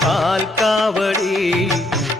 പാൽക്കാവടി,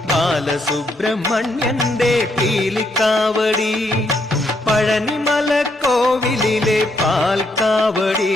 ബാലസുബ്രഹ്മണ്യന്റെ പീലിക്കാവടി. പഴനിമലക്കോവിലിലെ പാൽക്കാവടി,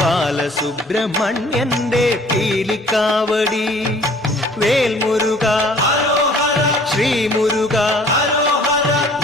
ബാലസുബ്രഹ്മണ്യന്റെ പീലിക്കാവടി. Vel Muruga Sree Muruka,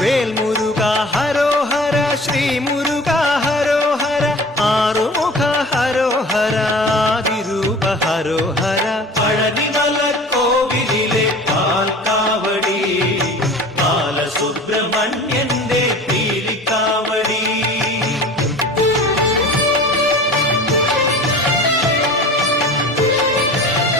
Vel Muruga ഹരോഹര, Sree Muruka ഹരോഹര, Arumukha ഹരോഹര, ആദിരൂപ ഹരോഹര.